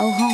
ଆଉ ହଁ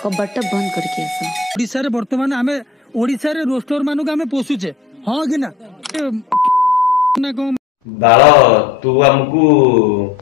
कबाटा बंद करके आस। ओडिशा रे वर्तमान आमे ओडिशा रे रोस्टर मानु आमे पोसुचे हां कि ना बाळ तू हमकू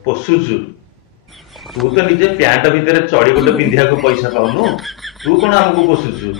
पोसुचु तू तो निजे पैंट भितर चढ़ी गोटे पिंधिया को पैसा पाउनु तू कौन हमको पोसुचु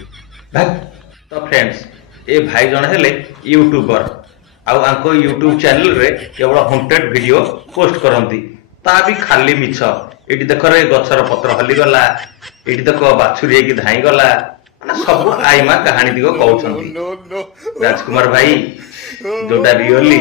भाग। तो फ्रेंड्स ए भाई जन हेले यूट्यूबर आउ आंको यूट्यूब चैनल रे केवल हॉन्टेड वीडियो पोस्ट करंती ता भी खाली मिछ। एटी देख रे गछर पत्र हली गला एटी देख बाछुरी की धाई गला माने सब आईमा कहानी दिगो कहउछंती। राजकुमार भाई जोटा रियली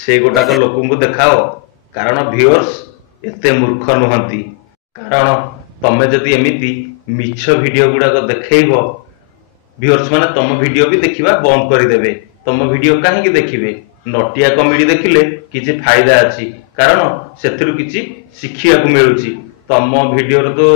से गोटाक लोकंकु देखाओ कारण व्यूअर्स एते मूर्ख नुहंती। कारण तमे जदि एमिति मिछ वीडियो गुडाक देखैबो व्यूअर्स माने तम वीडियो भी देखिबा बंद कर देबे। तम वीडियो काहे देखिबे नटिया कॉमेडी देखिले किछि फायदा अछि कारण सेथिरु किछि शिखिया को मिलुछि। तम वीडियो तो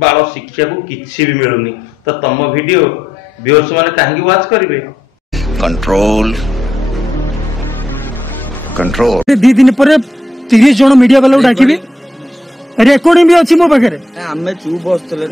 बाल शिक्षा को किछि भी मिलुनी तो तम वीडियो व्यूअर्स माने काहे वाच करिवे। कंट्रोल कंट्रोल दी दिन पर 30 जन मीडिया वाला डाकिबे रिकॉर्डिंग भी अछि मो पाखरे।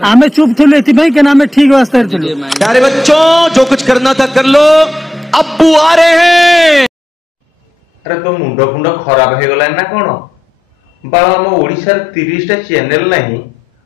आमे चुप थले एति भाई केना आमे ठीक वास्ते थले। प्यारे बच्चों जो कुछ करना था कर लो अब्बू आ रहे हैं। अरे तो मुंड फुंड खराब हो गला ना कोन बाबा हम ओडिसा 30 टा चैनल नहीं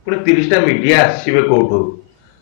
पुणी 30 टा मीडिया आसीबे कोठो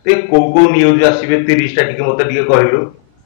ते को न्यूज आसीबे 30 टा टिके मते टिके कहलु।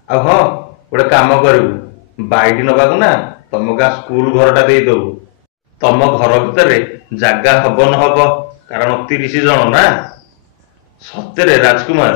आ हां गोटे काम करबू बाइडी नबाकू ना तम गा स्कूल घरटा दे दबू तम घर भीतर जागा हब न हब कारण 30 जन ना सतेरे राजकुमार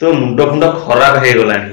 तो मुंड फुंड खराब हो गलानी।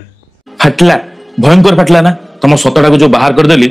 फाटला भयंकर फाटला ना तुम सतटा को जो बाहर कर देली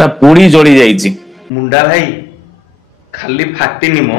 पूरी जली जाइछि। मुंडा भाई खाली फाटिनी मो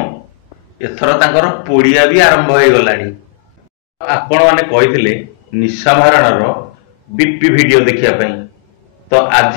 एथर तांकर पोड़िया भी आरंभ हो गलानी। आपण माने कहिथिले निशा महाराणार बीपी वीडियो देखिया पई तो आज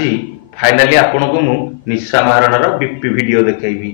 फाइनली आपण को मु निशा महाराणार बीपी वीडियो देखाइबी।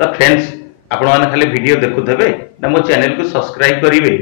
तो फ्रेंड्स आपण माने खाली वीडियो देखुथबे ना मो चैनल को सब्सक्राइब करिवे।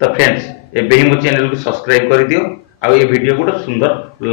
तो फ्रेंड्स एबे ही मो चैनल को सब्सक्राइब कर दियो आ ये वीडियो को सुंदर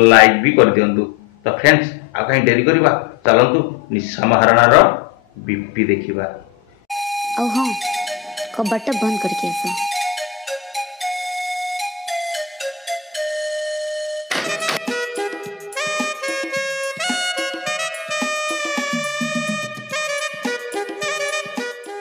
लाइक भी कर दियंतु। तो फ्रेंड्स आ कहीं देरी करबा चलंतु निशा महाराणार बीपी देखिबा। और हाँ कबाटा बंद करके आस।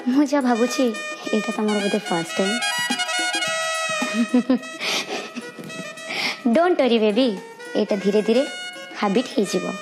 मुझे भावुची एटा तमर बोधे first time. Don't worry baby एटा धीरे धीरे हैबिट हो जिवो।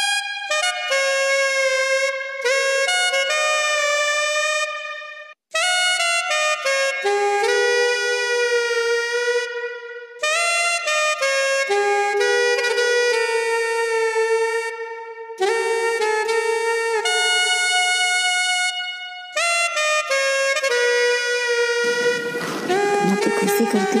खुशी करती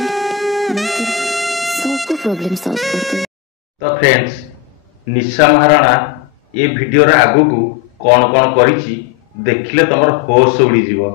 सबको प्रॉब्लम सॉल्व करती। तो फ्रेंड्स निशा महाराणा ये वीडियो रे आगु को कौन कौन करिछि देखिले तमर होश उड़ी जीवो।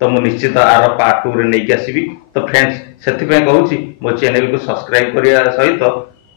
तो मु निश्चित आर पार्ट 2 रे नै के आसीबी। तो फ्रेंड्स सेति पे कहूछि मो चैनल को सब्सक्राइब करिया सहित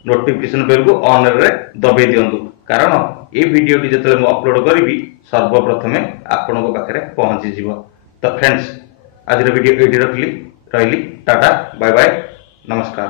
नोटिफिकेशन बेल को ऑन रे दबे दियंतु कारण ये वीडियो टी जतले मु अपलोड करबी सर्वप्रथमे आपन को पाखरे पहुंची जीवो। तो फ्रेंड्स आज रे वीडियो एडी रखली रहिली टाटा बाय बाय नमस्कार।